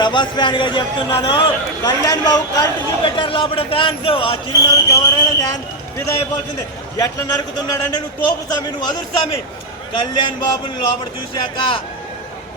Prabhas fan గా చెప్తున్నాను. Kalyan Babu continue పెట్టారు లోపల ఫ్యాన్స్. ఆ చిరునవ్వుకి ఎవరైనా ఫ్యాన్ ఫిదా అయిపోతుంది. ఎట్లా నరుకుతున్నాడంటే నువ్వు తోపు స్వామి, నువ్వు అదుర్స్వామి. కళ్యాణ్ బాబుని లోపల చూశాక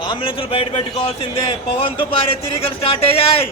అంబులెన్స్లు బయట పెట్టుకోవాల్సిందే. పవన్ తో పారే తిరిగలు స్టార్ట్ అయ్యాయి.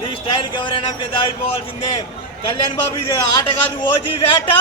నీ స్టైల్కి ఎవరైనా ఫిదా అయిపోవాల్సిందే. కళ్యాణ్ బాబు ఇది ఆట కాదు, ఓజీ వేట.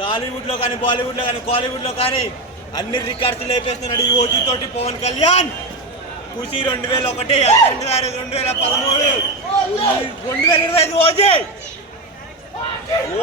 టాలీవుడ్ లో కానీ, బాలీవుడ్ లో కానీ, కాలీవుడ్ లో కానీ అన్ని రికార్డ్స్ లేపేస్తున్నాడు ఈ ఓజీ తోటి పవన్ కళ్యాణ్. ఖుషి 2001, 2013, 2025 ఓజీ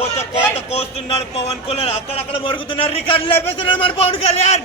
ఓత కోత కోస్తున్నాడు పవన్ కళ్యాణ్. అక్కడక్కడ మరుగుతున్నారు, రికార్డులు లేపేస్తున్నాడు మన పవన్ కళ్యాణ్.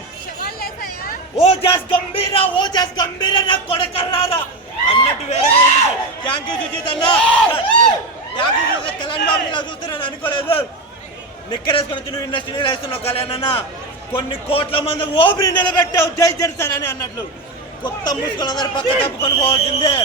ఓ జాస్ గంభీర నా కొడకల్లారా అన్నట్టు వేరే థ్యాంక్ యూ సుజిత్ అన్న. కళ్యాణ్ బాబు ఇలా చూస్తున్నాను అనుకోలేదు. నిక్కరేసుకొని వచ్చి నువ్వు ఇండస్ట్రీ వేస్తున్నావు కళ్యాణ్ అన్న. కొన్ని కోట్ల మంది ఓపిరి నిలబెట్టావు జై జనసేన అని అన్నట్లు. కొత్త ముసుగులు అందరూ పక్క తప్పుకొని పోవాల్సిందే.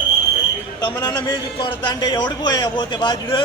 తమనన్న మ్యూజిక్ కొడతా అంటే ఎవడు పోతే బాధ్యుడు?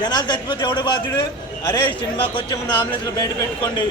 జనాలు చచ్చిపోతే ఎవడు బాధ్యుడు? అరే సినిమాకి వచ్చే ముందు ఆంబులెన్స్లో బయట పెట్టుకోండి.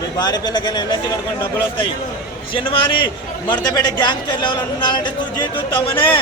మీ భార్య పిల్లకైనా ఎల్ఐసి కట్టుకొని డబ్బులు వస్తాయి. సినిమాని మడతపేట గ్యాంగ్స్టర్ లెవెల్ ఉన్నానంటే సుజీత్ తమనే.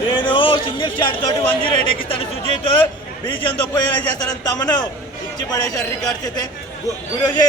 నేను సింగిల్ షాట్ తోటి 108 ఎక్కిస్తాను సుజీత్. బీజంతో పోయేలా చేస్తానని తమను ఇచ్చి పడేశారు రికార్డ్స్ అయితే. గురూజీ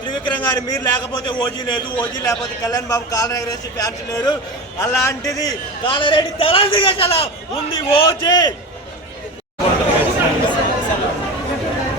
త్రివిక్రమ్ గారు మీరు లేకపోతే ఓజీ లేదు, ఓజీ లేకపోతే కళ్యాణ్ బాబు కాలర్ ఎగరేసి ఫ్యాన్స్ లేరు. అలాంటిది కాలరెడ్డి తలాంటిగా చాలా ఉంది ఓజీ.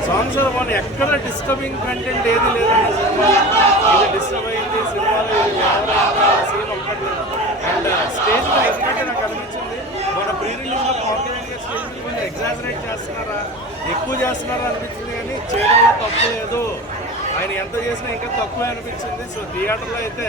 సాంగ్స్ మనం ఎక్కడ డిస్టర్బింగ్ కంటెంట్ ఏది లేదండి. సినిమా ఇది డిస్టర్బ్ అయింది సినిమాలో, సీన్ ఒక్కటి. అండ్ స్టేజ్ మీద ఎందుకంటే నాకు అనిపించింది మన ప్రీ రిలీజ్లో పవన్ కళ్యాణ్ గారు స్టేజ్ మీద కొంచెం ఎగ్జాజరేట్ చేస్తున్నారా, ఎక్కువ చేస్తున్నారా అనిపించింది. కానీ చేయడంలో తప్పు లేదు, ఆయన ఎంత చేసినా ఇంకా తక్కువే అనిపించింది. సో థియేటర్లో అయితే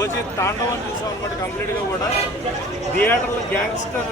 ఓజీ తాండవం చూసాం అనమాట కంప్లీట్గా కూడా. థియేటర్లో గ్యాంగ్స్టర్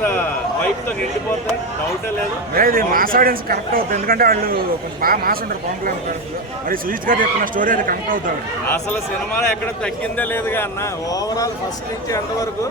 వైపుతో నిండిపోతాయి, డౌటే లేదు. ఇది మాస్ ఆడియన్స్ కనెక్ట్ అవుతుంది, ఎందుకంటే వాళ్ళు కొంచెం బాగా మాస్ ఉంటారు పవన్ కళ్యాణ్ గారు. మరి సుజిత్ గారు చెప్పిన స్టోరీ అది కనెక్ట్ అవుతాడు. అసలు సినిమాలో ఎక్కడ తగ్గిందే లేదుగా అన్న. ఓవరాల్ ఫస్ట్ నుంచి ఎంతవరకు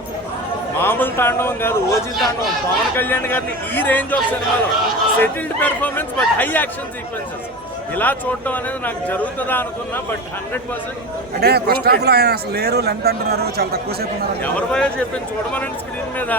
మామూలు తాండవం కాదు, ఓజీ తాండవం. పవన్ కళ్యాణ్ గారిని ఈ రేంజ్ ఆఫ్ సినిమాలో settled performance but high action sequences ఇలా చూడటం అనేది నాకు జరుగుతుందా అనుకున్నా. బట్ 100% అంటే ఫస్ట్ హాఫ్ లో ఆయన అసలు లేరు, లెంత్ అంటున్నారు, చాలా తక్కువ సేపు ఉన్నారు. ఎవరి పోయో చెప్పింది చూడమనండి స్క్రీన్ మీద.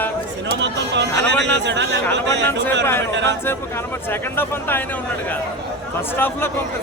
కనబడినంతసేపు కనబడి సెకండ్ హాఫ్ అంతా ఆయనే ఉన్నాడు కదా. ఫస్ట్ హాఫ్ లో కొంత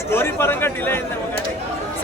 స్టోరీ పరంగా డిలే అయిందేమో, కానీ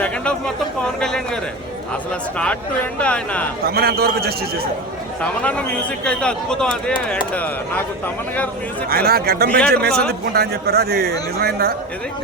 సెకండ్ హాఫ్ మొత్తం పవన్ కళ్యాణ్ గారే. అసలు స్టార్ట్ టు ఎండ్ ఆయన తమన్ ఎంతవరకు జస్టిస్ చేశారు. తమన్ మ్యూజిక్ అయితే అద్భుతం అది. అండ్ నాకు తమన్ గారు మ్యూజిక్ ఆయన గడ్డం పెంచి మేసం తిప్పుకుంటా అని చెప్పారు, అది నిజమైందా?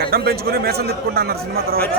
గడ్డం పెంచుకుని మేసం తిప్పుకుంటా అన్నారు సినిమా తర్వాత.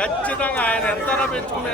ఖచ్చితంగా ఆయన ఎంతైనా పెంచుకుని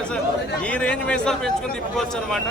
ఈ రేంజ్ మేసాలు పెంచుకుని తిప్పుకోవచ్చు అనమాట.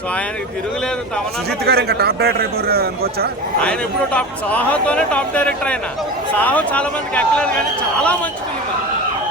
సో ఆయనకి తిరుగులేదు. తమన్ సుజిత్ గారు ఇంకా టాప్ డైరెక్టర్ అయిపోయారు అనుకోవచ్చా? ఆయన ఎప్పుడు టాప్, సాహోతోనే టాప్ డైరెక్టర్. ఆయన సాహో చాలా మందికి ఎక్కలేదు, కానీ చాలా మంచి ఫిలిం.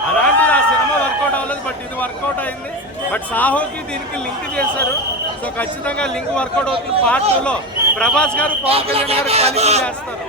అలాంటిది ఆ సినిమా వర్కౌట్ అవ్వలేదు, బట్ ఇది వర్కౌట్ అయింది. బట్ సాహోకి దీనికి లింక్ చేశారు. సో ఖచ్చితంగా లింక్ వర్కౌట్ అవుతుంది. పార్ట్ 2లో ప్రభాస్ గారు పవన్ కళ్యాణ్ గారు కలిసి చేస్తారు,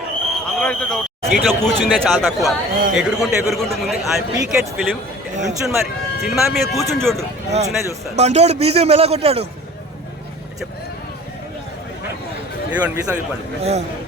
అందులో అయితే డౌట్. సీట్లో కూర్చుందే చాలా తక్కువ, ఎగురుకుంటూ ముందు పీకెచ్ ఫిలిం నుంచుని మరి సినిమా మీద కూర్చుని చూడరు, కూర్చునే చూస్తారు. బంటోడు బీజం ఎలా కొట్టాడు ఇదిగోండి వీసా తిప్పండి,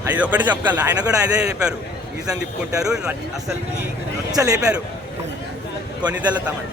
అది ఒకటి చెప్పగలను. ఆయన కూడా అదే చెప్పారు, వీసా తిప్పుకుంటారు. అసలు ఈ రచ్చ లేపారు కొన్నిదల తమన్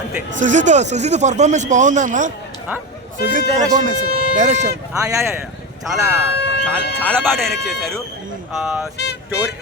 అంతే. సుజిత్ పర్ఫార్మెన్స్ బాగుందన్న. సుజిత్ పర్ఫార్మెన్స్ డైరెక్షన్ చాలా చాలా చాలా బాగా డైరెక్ట్ చేశారు. స్టోరీ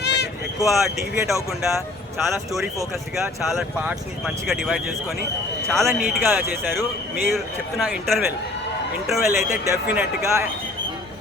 ఎక్కువ డీవియేట్ అవ్వకుండా చాలా స్టోరీ ఫోకస్డ్గా చాలా పార్ట్స్ని మంచిగా డివైడ్ చేసుకొని చాలా నీట్గా చేశారు. మీరు చెప్తున్న ఇంటర్వెల్ అయితే డెఫినెట్గా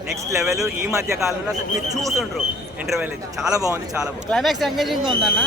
నెక్స్ట్ లెవెల్. ఈ మధ్య కాలంలో అసలు మీరు చూస్తుండ్రు ఇంటర్వెల్ అయితే చాలా బాగుంది, చాలా బాగుంది. క్లైమాక్స్ ఎంగేజింగ్ ఉందన్న.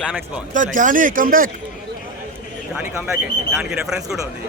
క్లైమాక్స్ బాగుంది. జానీ కంబ్యాక్ ఏంటి, దానికి రెఫరెన్స్ కూడా ఉంది.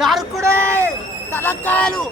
నరుకుడే తలకాయలు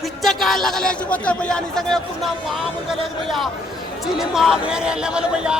పిచ్చకాయలాగా లేచిపోతాయి భయ్యా. నిజంగా చెప్తున్నా, మామూలుగా లేదు భయ్యా. సినిమా వేరే లెవెల్ భయ్యా.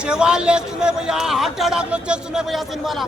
శవాలు లేస్తున్నాయి భయ్యా, హార్ట్ అటాక్లు వచ్చేస్తున్నాయి భయ్యా సినిమాలో.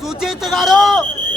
సుజిత్ గారు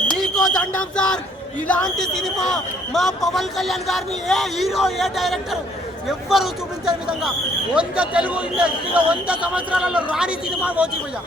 మీకో దండం సార్. ఇలాంటి సినిమా మా పవన్ కళ్యాణ్ గారిని ఏ హీరో ఏ డైరెక్టర్ ఎవ్వరూ చూపించే విధంగా 100 తెలుగు ఇండస్ట్రీలో 100 సంవత్సరాలలో రాని సినిమా ఓజీ భయ్యా.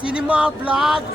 సినిమా బ్లాక్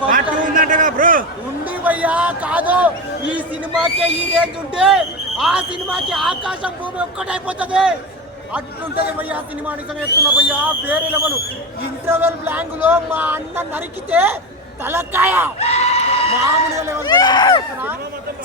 ఉంది భయ్యా. కాదు, ఈ సినిమాకే ఈ రేంజ్ ఉంటే ఆ సినిమాకి ఆకాశం భూమి ఒక్కటైపోతుంది. అట్లుంటది భయ్యా సినిమా. నిజంగా చెప్తున్నా భయ్యా, వేరే లెవెల్. ఇంటర్వెల్ బ్లాంక్ లో మా అన్న నరికితే తలకాయ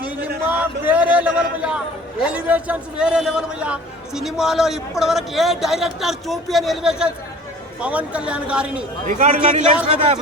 సినిమా వేరే లెవెల్ భయ్యా, ఎలివేషన్స్ వేరే లెవెల్ భయ్యా. సినిమాలో ఇప్పటి వరకు ఏ డైరెక్టర్ చూపియని ఎలివేషన్స్ పవన్ కళ్యాణ్ గారిని. రికార్డులు 1000,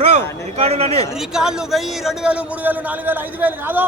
2000, 3000, 4000, 5000 కాదు,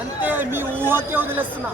అంతే మీ ఊహకే వదిలేస్తున్నా.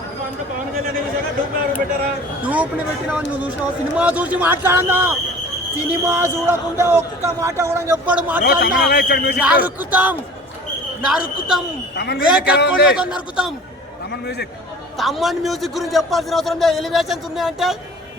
డూప్ని పెట్టినావు నువ్వు చూసినావు. సినిమా చూసి మాట్లాడన్నా, సినిమా చూడకుండా ఒక్క మాట కూడా ఎప్పుడు మాట్లాడినా నరుకుతాం నరుకుతాం నరుకుతాం. తమ్మన్ మ్యూజిక్ గురించి చెప్పాల్సిన అవసరం లేదు. ఎలివేషన్స్ ఉన్నాయంటే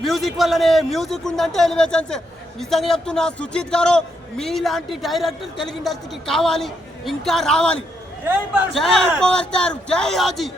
మ్యూజిక్ వల్లనే, మ్యూజిక్ ఉందంటే ఎలివేషన్స్. నిజంగా చెప్తున్నా, సుచిత్ గారు మీలాంటి డైరెక్టర్ తెలుగు ఇండస్ట్రీకి కావాలి, ఇంకా రావాలి. జై పవర్ స్టార్, జై రాజీ.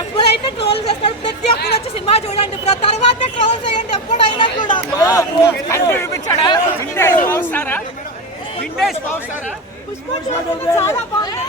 ఎప్పుడైతే ట్రోల్ చేస్తారు ప్రతి ఒక్కరు వచ్చి సినిమా చూడండి, తర్వాత ట్రోల్ చేయండి. ఎప్పుడైనా కూడా చాలా బాగుంది.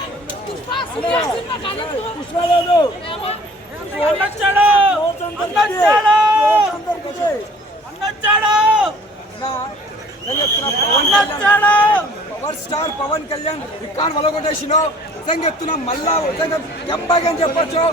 Power star Pawan Kalyan record వలగొట్టేసినో నిజంగా చెప్తున్నాం. మళ్ళా నిజంగా ఎంబాగా అని చెప్పొచ్చు.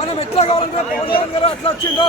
మనం ఎట్లా కావాలంటే పవన్ కళ్యాణ్ గారు అట్లా వచ్చిండో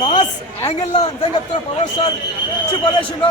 మాస్ యాంగిల్లో నిజంగా చెప్తున్నా. పవర్ స్టార్ ఇచ్చి పడేసిండో,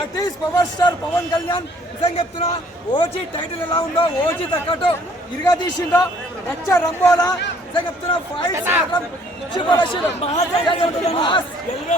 that is power star Pawan Kalyan. నిజంగా చెప్తున్నా, ఓజీ టైటిల్ ఎలా ఉందో ఓజీ తగ్గట్టు ఇరుగా తీసిండో. రచ్చ రంబోలా నిజంగా చెప్తున్నా, ఫైట్స్ మాత్రం ఇచ్చి పడేసిండో.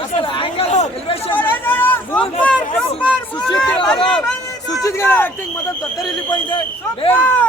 అసలు సుచిత్ గారి యాక్టింగ్ మాత్రం దద్దరిల్లిపోయింది.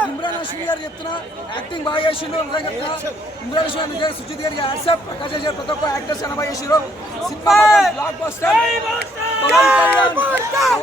ఇమ్రాన్ హష్మి గారు చెప్తున్నా, యాక్టింగ్ బాగా చేసిండు. నిజంగా చెప్తున్నా, ఇమ్రాన్ హష్మి గారు సుచిత్ గారికి యాక్సెప్ట్, ప్రకాష్ గారు ప్రతి ఒక్క యాక్టర్స్ చాలా బాగా చేసిరు. Cinema blockbuster. Pawan Kalyan, power star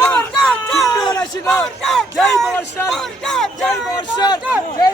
Pawan Kalyan చుట్టూ రాసిండు. జై పవర్ స్టార్, జై పవర్ స్టార్, జై.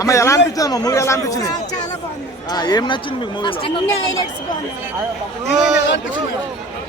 అమ్మ ఎలా అనిపించింది అమ్మ మూవీ? ఎలా అనిపించింది? చాలా బాగుంది. ఏం నచ్చింది మీకు మూవీలో? అన్ని హైలైట్స్ బాగున్నాయి.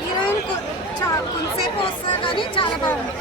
హీరోయిన్ కొంతసేపు వస్తారు కానీ చాలా బాగుంది.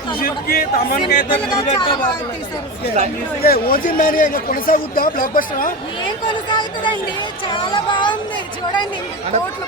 ఓజీ మ్యాన్ ఇంకా కొనసాగుద్దా బ్లాక్ బస్టర్? ఏం కొనసాగుతుందండి, చాలా బాగుంది. చూడండి, కోట్ల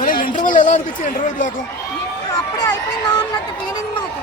మరి ఇంటర్వెల్ ఎలా అనిపించింది? ఇంటర్వెల్ బ్లాక్ అప్పుడే అయిపోయిందా అన్నట్టు ఫీలింగ్ మాకు.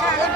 చాలా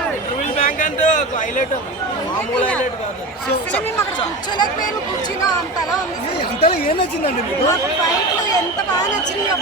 కూర్చోలేకపోయాను, కూర్చున్నా అంతలా ఉంది. అంతలో ఏం నచ్చిందండి మీకు? ఫైట్లు ఎంత బాగా నచ్చినాయో,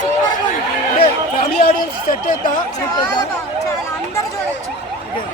సూపర్ గా ఉంది. ఫ్యామిలీ ఆడియన్స్ సెట్ అవుతా? చాలా అందరు చూడొచ్చు,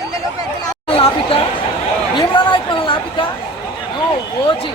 పిల్లలు పెద్దలు. లాపిక భీమనాయక్ మన లాపిక ఓజీ.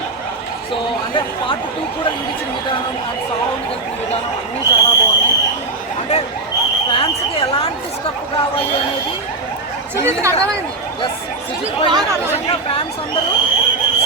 సో అంటే పార్ట్ 2 కూడా చూపించిన విధానం, అండ్ సౌండ్ కలిపిన విధానం అన్నీ చాలా బాగున్నాయి. అంటే ఫ్యాన్స్కి ఎలాంటి స్టఫ్ కావాలి అనేది అర్థమైంది. ఫ్యాన్స్ అందరూ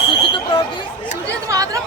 సుజిత్ ప్రోకి సుజిత్ మాత్రం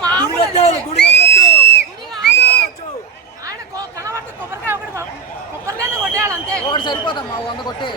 కొబ్బరికాయ కొట్టేయాలి అంతే. ఒకటి సరిపోదమ్మా, 100 కొట్టే.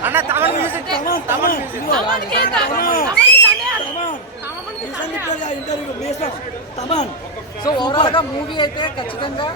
సో ఓవరాల్ గా మూవీ అయితే ఖచ్చితంగా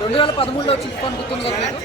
2013లో వచ్చి తుఫాన్ గుర్తుంది కదా మీకు?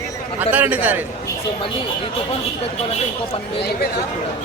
సో మళ్ళీ ఈ తుఫాన్ గుర్తుపెట్టుకోవాలంటే ఇంకో 12 చూడాలి.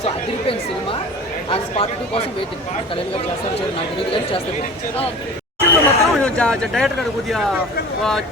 సో అదిరిపోయిన సినిమా. అండ్ పార్ట్ 2 కోసం వెయిటింగ్. కళ్యాణ్ గారు చేస్తారు, నాకు తెలియదు కానీ చేస్తారు. మాత్రం డైరెక్టర్ గారు కొద్దిగా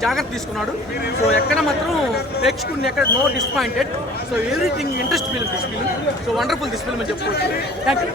జాగ్రత్త తీసుకున్నాడు. సో ఎక్కడ మాత్రం ప్రేక్షకుడిని ఎక్కడ no disappointed. So everything interest film this film. So wonderful this film అని చెప్పుకోవచ్చు. Thank you.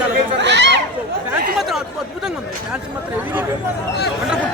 చాలా సో ఫ్యాన్స్ మాత్రం అద్భుతంగా ఉంది. ఫ్యాన్స్ మాత్రం వండర్ఫుల్,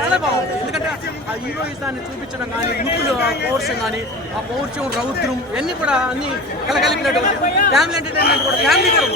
చాలా బాగుంది. ఎందుకంటే ఆ హీరోయిజాన్ని చూపించడం కానీ, లుక్లు పౌరుషం కానీ, ఆ పౌరుషం రౌద్రం ఇవన్నీ కూడా అన్ని కలగలిపినటువంటి ఫ్యామిలీ ఎంటర్టైన్మెంట్ కూడా. ఫ్యామిలీ కూడా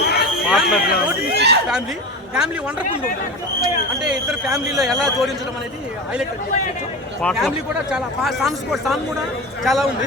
ఫ్యామిలీ వండర్ఫుల్గా ఉంది అనమాట. అంటే ఇద్దరు ఫ్యామిలీలో ఎలా జోడించడం అనేది హైలైట్ అని చెప్పచ్చు. ఫ్యామిలీ కూడా చాలా సాంగ్ కూడా చాలా ఉంది.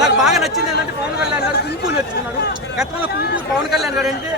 నాకు బాగా నచ్చింది ఏంటంటే పవన్ కళ్యాణ్ గారు కుంకు నేర్చుకున్నాడు. గతంలో కుంకు పవన్ కళ్యాణ్ గారు అంటే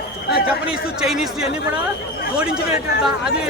జపనీస్, చైనీస్ అన్నీ కూడా జోడించినటువంటి అది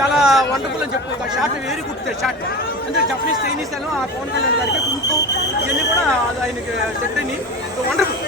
చాలా వండర్ఫుల్ అని చెప్పుకోవచ్చు. ఆ షార్ట్ వెరీ గుడ్ షార్ట్. అంటే జపనీస్, చైనీస్ అని ఆ పవన్ కళ్యాణ్ గారికి కుంకు ఇవన్నీ కూడా ఆయనకి సెట్ అయినాయి. So wonderful.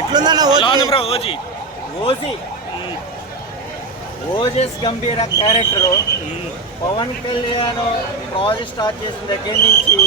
ఎట్లుందన్న ఓజీ? ఓజీ ఓజెస్ గంభీర character Pawan Kalyan project start చేసిన దగ్గర నుంచి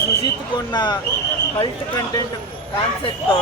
సుజిత్కున్న కల్ట్ కంటెంట్ కాన్సెప్ట్తో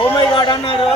ఓ మై గాడ్ అన్నారు,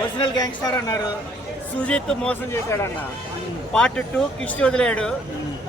ఒరిజినల్ గ్యాంగ్స్టర్ అన్నారు, సుజిత్ మోసం చేశాడన్న. పార్ట్ 2 కిష్టి వదిలేడు,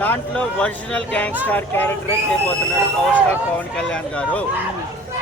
దాంట్లో ఒరిజినల్ గ్యాంగ్స్టార్ క్యారెక్టరే చేయబోతున్నాడు పవర్ స్టార్ పవన్ కళ్యాణ్ గారు.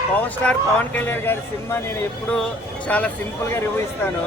పవర్ స్టార్ పవన్ కళ్యాణ్ గారి సినిమా నేను ఎప్పుడు చాలా సింపుల్గా రివ్యూ ఇస్తాను.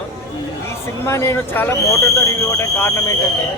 ఈ సినిమా నేను చాలా మోటోతో రివ్యూ ఇవ్వడానికి కారణం ఏంటంటే,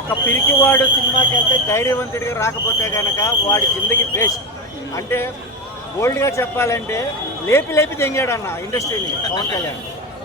ఒక పిరికివాడు సినిమాకి వెళ్తే ధైర్యవంతుడిగా రాకపోతే కనుక వాడి జిందగీ వేస్ట్. అంటే బోల్డ్గా చెప్పాలంటే లేపి లేపి తెంగాడు అన్న ఇండస్ట్రీని పవన్ కళ్యాణ్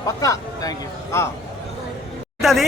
పక్కా. Thank you.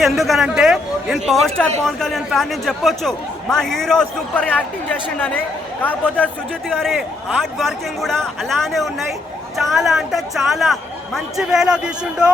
ఎందుకనంటే నేను power star Pawan Kalyan fan నేను చెప్పొచ్చు, మా హీరో సూపర్ యాక్టింగ్ చేసిండని. కాకపోతే సుజిత్ గారి హార్డ్ వర్కింగ్ కూడా అలానే ఉన్నాయి. చాలా అంటే చాలా మంచి వేలో తీసిండు,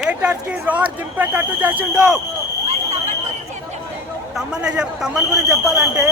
హేటర్స్ కి రాడ్ దింపేటట్టు చేసిండు. తమ్మన్ గురించి చెప్పాలంటే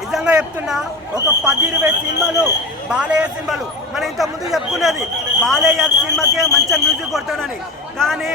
నిజంగా చెప్తున్నా, ఒక 10-20 సినిమాలు బాలయ్య సినిమాలు మనం ఇంత ముందు చెప్పుకునేది, బాలయ్య సినిమాకే మంచిగా మ్యూజిక్ కొడతాడని. కానీ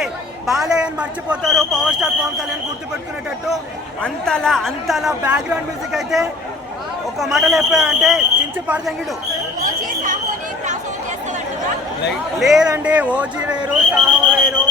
బాలయ్యని మర్చిపోతారు, పవర్ స్టార్ పవన్ కళ్యాణ్ గుర్తుపెట్టుకునేటట్టు అంతలా బ్యాక్గ్రౌండ్ మ్యూజిక్ అయితే ఒక మాటలు చెప్పాడంటే చించి పడదంగిడు. లేదండి, ఓజీ వేరు, సాహో వేరు,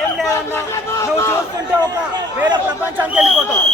ఏం లేదన్నా. నువ్వు చూస్తుంటే ఒక వేరే ప్రపంచానికి వెళ్ళిపోతావు.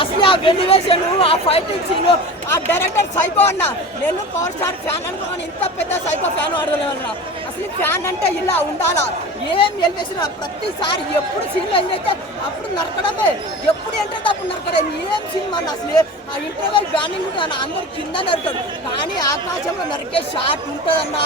అసలు ఆ వెలివేషన్, ఆ ఫైటింగ్ సీన్, ఆ డైరెక్టర్ సైకో అన్న. నేను పవర్ స్టార్ ఫ్యాన్ అనుకోని ఇంత పెద్ద సైకో ఫ్యాన్ ఆడలేదన్న. అసలు ఫ్యాన్ అంటే ఇలా ఉండాలా. ఏం ఎలివేషన్, ప్రతిసారి ఎప్పుడు సీన్లు అయితే అప్పుడు నరకడమే, ఎప్పుడు ఏంటంటే అప్పుడు నరకడం. ఏం సినిమా అన్న అసలు. ఆ ఇంటర్వెల్ బ్యానింగ్ ఉంటుంది, అందరు కింద నరకడు, కానీ ఆకాశంలో నరికే షాట్ ఉంటుందన్న.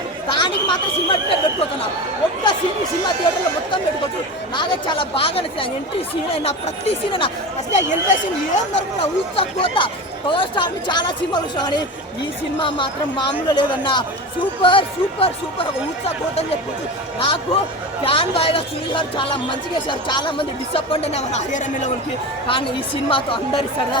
దానికి మాత్రం సినిమా పెట్టుకోతున్నా. ఒక్క సినిమా థియేటర్లో మొత్తం పెట్టుకోవచ్చు. నాకే చాలా బాగా నచ్చింది. ఎంట్రీ సీన్ అయినా ప్రతి సీన్ అయినా అసలు ఎలివేషన్ ఏం నరకుండా ఊచకపోత. పవర్ స్టార్ని చాలా సినిమాలు చూసాం, కానీ ఈ సినిమా మాత్రం మామూలుగా లేదన్నా. సూపర్ సూపర్ సూపర్ ఊచకపోత అని చెప్పొచ్చు. నాకు ఫ్యాన్ బాయ్గా సునీల్ గారు చాలా మంచిగా వేశారు. చాలా మంది డిసప్పాయింట్ అయినా మన హరియర్ లెవెల్కి, కానీ ఈ సినిమాతో అందరి సరదా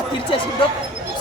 తీర్చేసిందో.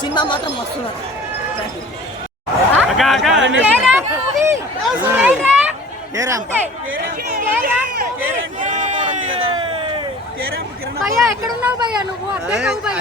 సినిమా మాత్రం వస్తున్నారు. Thank you. భయ్యా ఎక్కడున్నావు భయ్యా నువ్వు? అప్డేట్ అవ్వు భయ్యా.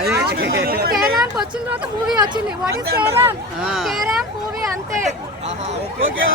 కేరాంప్ వచ్చిన తర్వాత మూవీ వచ్చింది. What is కేరాంప్? కేరాంప్ మూవీ అంతే.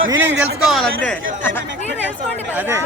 మీనింగ్ తెలుసుకోవాలంటే మీరు తెలుసుకోండి భయ్యా.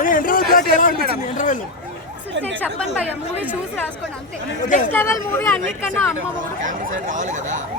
నేను చెప్పండి భయ్యా, మూవీ చూసి రాసుకోండి అంతే. నెక్స్ట్ లెవెల్ మూవీ, అన్నిటికన్నా అమ్మ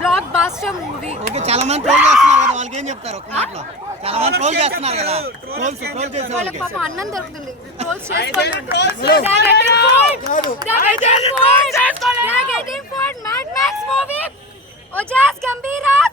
బ్లాక్ బాస్టర్ మూవీ. చాలా మంది ట్రోల్ చేస్తున్నారు కదా, వాళ్ళకి ఏం చెప్తారు ఒక మాటలో? చాలా మంది ట్రోల్ చేస్తున్నారు కదా, ట్రోల్ చేసే వాళ్ళకి పాపం అన్నం దొరుకుతుంది, ట్రోల్స్ చేసుకోండి.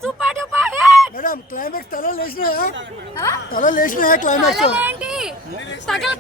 Super duper hit. Madam climax తల లేచినా క్లైమాక్స్ ఏంటి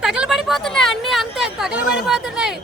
తగలబడిపోతున్నాయి అన్ని, అంతే తగలబడిపోతున్నాయి.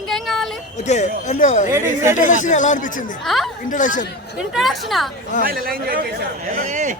ఇంకేం కావాలి? ఓకే. అండ్ ఇంట్రడక్షన్ ఎలా అనిపించింది? ఇంట్రడక్షన్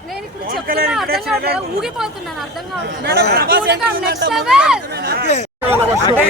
నేను ఇప్పుడు చెప్తున్నా, అర్థం కావట్లేదు, ఊగిపోతున్నాను, అర్థం కావట్లేదు. నెక్స్ట్ లెవెల్ అంటే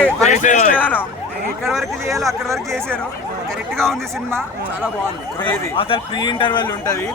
ఎక్కడి వరకు చేయాలో అక్కడి వరకు చేశారు. కరెక్ట్ గా ఉంది సినిమా, చాలా బాగుంది. క్రేజీ. అసలు ప్రీ ఇంటర్వెల్ ఉంటది,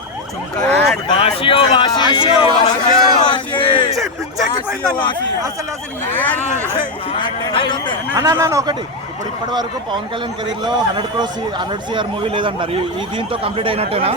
అన్న ఒకటి, ఇప్పటి వరకు పవన్ కళ్యాణ్ కెరీర్ లో 100 CR మూవీ లేదంటారు. ఈ దీంతో కంప్లీట్ అయినట్టేనా?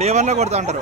డే 1 లో కొడతా అంటారు.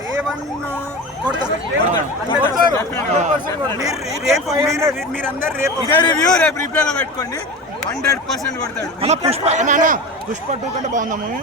మీరందరూ రేపు ఇదే రివ్యూ రేపు రిప్లైలో పెట్టుకోండి, 100% కొడతాడు. పుష్ప 2 కంటే బాగుందా మూవీ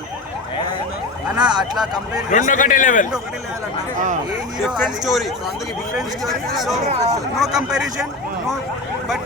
అన్న? అట్లా కంపేర్ ఒకటే లెవెల్ అన్న, డిఫరెంట్ స్టోరీ, అందుకే different story, so no comparison, no. But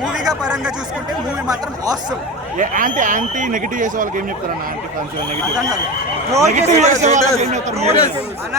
మూవీగా పరంగా చూసుకుంటే మూవీ మాత్రం ఆసమ్. యాంటీ నెగిటివ్ చేసే వాళ్ళకి ఏం చెప్తారన్న? యాంటీ ఫ్యాన్స్ నెగిటివ్ అన్న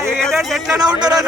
హేటర్స్ ఎట్లా ఉంటారా?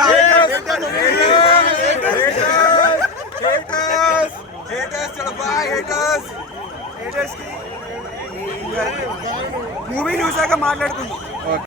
మూవీ చూసాక మాట్లాడుకుందాం.